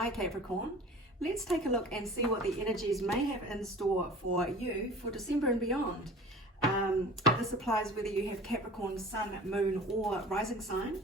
Hi Capricorn, let's take a look and see what the energies may have in store for you for December and beyond. This applies whether you have Capricorn, Sun, Moon or Rising sign.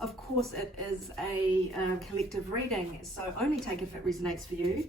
Of course it is a collective reading, so only take if it resonates for you.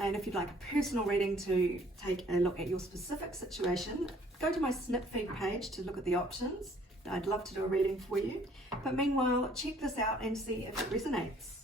And if you'd like a personal reading to take a look at your specific situation, go to my snip feed page to look at the options. I'd love to do a reading for you. But meanwhile, check this out and see if it resonates.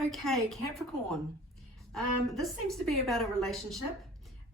Okay, Capricorn. This seems to be about a relationship.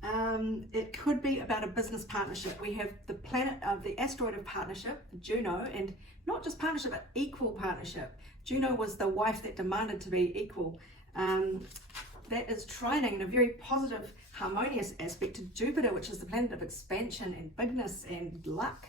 It could be about a business partnership. We have the planet of the asteroid of partnership, Juno, and not just partnership, but equal partnership. Juno was the wife that demanded to be equal. That is trining in a very positive, harmonious aspect to Jupiter, which is the planet of expansion and bigness and luck.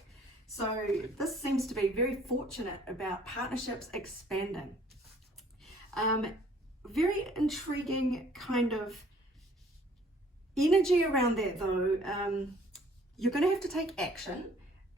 So this seems to be very fortunate about partnerships expanding. Very intriguing kind of energy around that though. You're going to have to take action.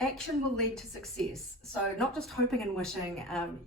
Action will lead to success. So not just hoping and wishing,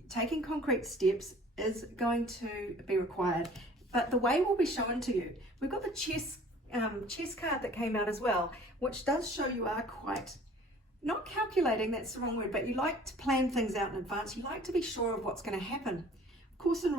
taking concrete steps is going to be required. But the way will be shown to you. We've got the chess card that came out as well, which does show you are quite, not calculating, that's the wrong word, but you like to plan things out in advance. You like to be sure of what's going to happen. Of course, in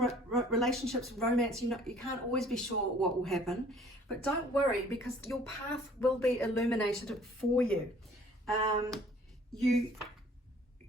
relationships, romance, you can't always be sure what will happen, but don't worry because your path will be illuminated for you.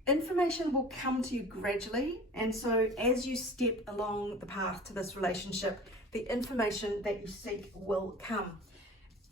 Information will come to you gradually, and so as you step along the path to this relationship, the information that you seek will come.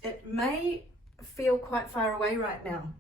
It may feel quite far away right now,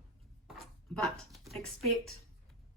but expect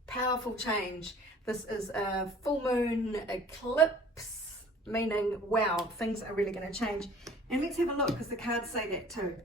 powerful change. This is a full moon eclipse, meaning, wow, things are really going to change. And let's have a look, because the cards say that too.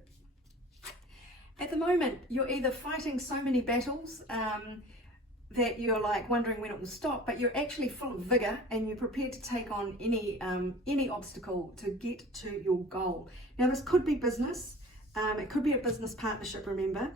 At the moment, you're either fighting so many battles that you're like wondering when it will stop, but you're actually full of vigor and you're prepared to take on any obstacle to get to your goal. Now this could be business, it could be a business partnership, remember.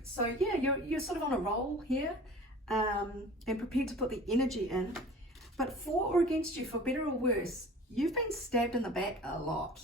So yeah, you're sort of on a roll here and prepared to put the energy in. But for or against you, for better or worse, you've been stabbed in the back a lot.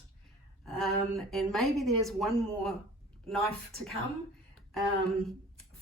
And maybe there's one more knife to come.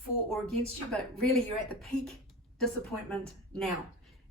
For or against you, but really you're at the peak disappointment now,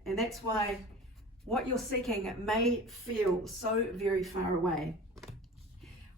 and that's why what you're seeking may feel so very far away.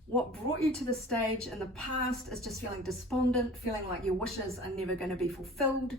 What brought you to this stage in the past is just feeling despondent, feeling like your wishes are never going to be fulfilled,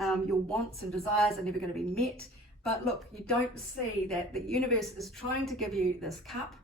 your wants and desires are never going to be met. But look, you don't see that the universe is trying to give you this cup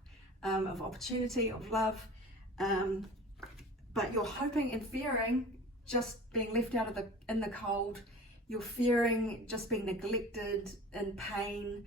of opportunity, of love, but you're hoping and fearing just being left out in the cold. You're fearing just being neglected, in pain,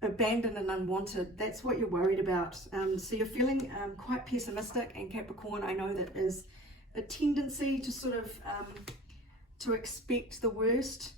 abandoned and unwanted. That's what you're worried about. So you're feeling quite pessimistic, and Capricorn, I know that is a tendency to sort of to expect the worst.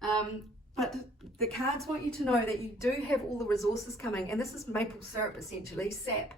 But the cards want you to know that you do have all the resources coming, and this is maple syrup essentially, sap.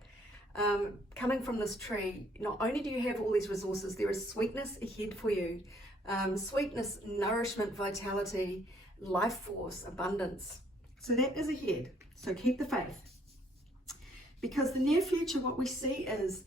Coming from this tree. Not only do you have all these resources, there is sweetness ahead for you. Sweetness, nourishment, vitality, life force, abundance. So that is ahead. So keep the faith. Because the near future, what we see is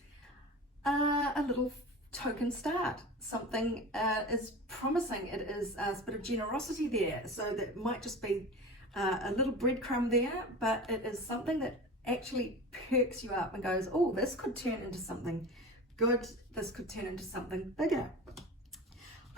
a little token start. Something is promising. It is a bit of generosity there. So that might just be a little breadcrumb there, but it is something that actually perks you up and goes, oh, this could turn into something good, this could turn into something bigger.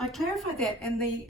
I clarified that in the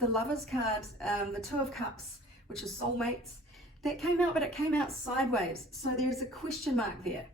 Lovers card, the Two of Cups, which is soulmates, that came out, but it came out sideways, so there's a question mark there.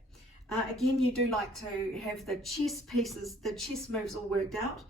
Again, you do like to have the chess pieces, the chess moves all worked out,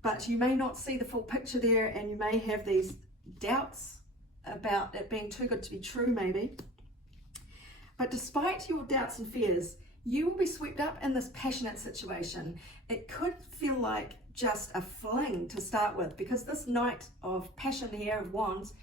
but you may not see the full picture there, and you may have these doubts about it being too good to be true, maybe. But despite your doubts and fears, you will be swept up in this passionate situation. It could feel like just a fling to start with, because this Knight of Passion here of Wands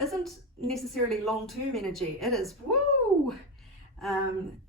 isn't necessarily long-term energy. It is, woo!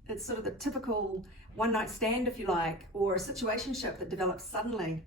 It's sort of the typical one-night stand, if you like, or a situationship that develops suddenly.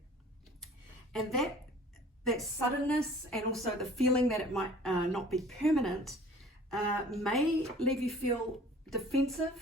And that that suddenness and also the feeling that it might not be permanent may leave you feel defensive.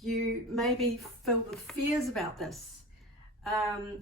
You may be filled with fears about this.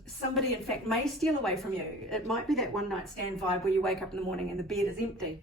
Somebody, in fact, may steal away from you. It might be that one night stand vibe where you wake up in the morning and the bed is empty,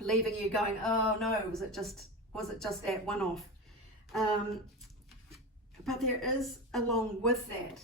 leaving you going, oh no, was it just that one-off? But there is, along with that,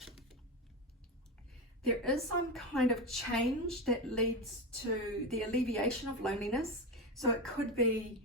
there is some kind of change that leads to the alleviation of loneliness. So it could be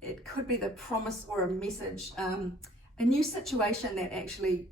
the promise or a message, a new situation that actually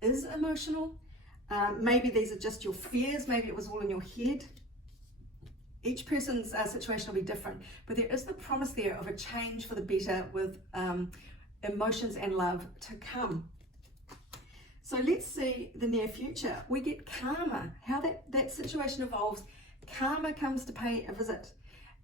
is emotional. Maybe these are just your fears. Maybe it was all in your head. Each person's situation will be different, but there is the promise there of a change for the better with emotions and love to come. So let's see the near future. We get karma, how that situation evolves. Karma comes to pay a visit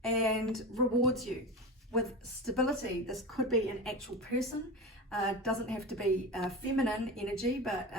and rewards you with stability. This could be an actual person. Doesn't have to be feminine energy, but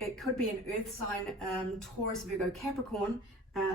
it could be an earth sign, Taurus, Virgo, Capricorn,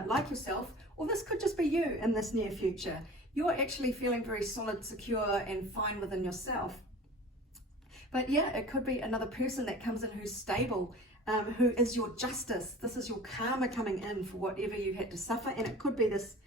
like yourself, or this could just be you in this near future. You're actually feeling very solid, secure, and fine within yourself. But yeah, it could be another person that comes in who's stable, who is your justice. This is your karma coming in for whatever you've had to suffer, and it could be this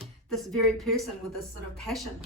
very person with this sort of passion.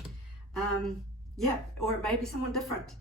Yeah, or it may be someone different.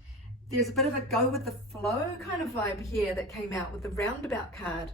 There's a bit of a go with the flow kind of vibe here that came out with the roundabout card,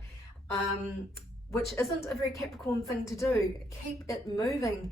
which isn't a very Capricorn thing to do. Keep it moving,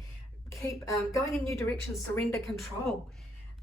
keep going in new directions, surrender control.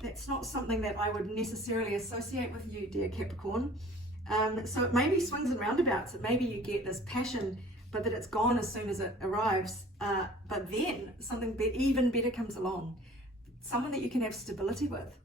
That's not something that I would necessarily associate with you, dear Capricorn. So it may be swings and roundabouts. Maybe you get this passion, but that it's gone as soon as it arrives. But then something even better comes along. Someone that you can have stability with.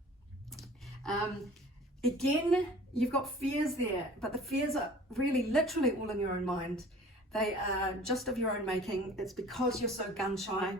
Again, you've got fears there, but the fears are really literally all in your own mind. They are just of your own making. It's because you're so gun shy.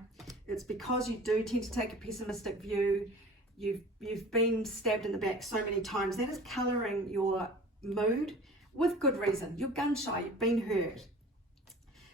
It's because you do tend to take a pessimistic view. You've been stabbed in the back so many times. That is colouring your mood with good reason. You're gun shy, you've been hurt.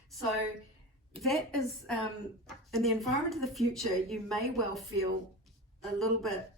So that is, in the environment of the future, you may well feel a little bit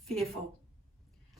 fearful.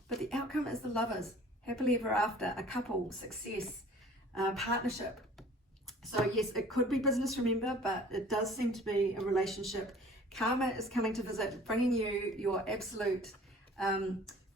But the outcome is the lovers, happily ever after, a couple, success, partnership. So yes, it could be business, remember, but it does seem to be a relationship. Karma is coming to visit, bringing you your absolute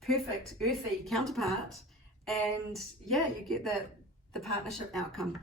perfect earthy counterpart, and yeah, you get the partnership outcome.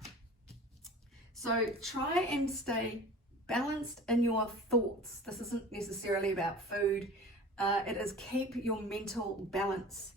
So try and stay balanced in your thoughts. This isn't necessarily about food. It is keep your mental balance.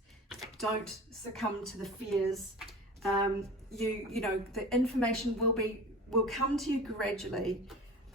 Don't succumb to the fears. You know, the information will come to you gradually,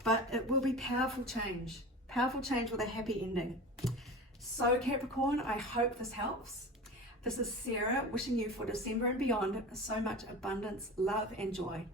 but it will be powerful change with a happy ending. So Capricorn, I hope this helps. This is Sarah wishing you for December and beyond so much abundance, love and joy.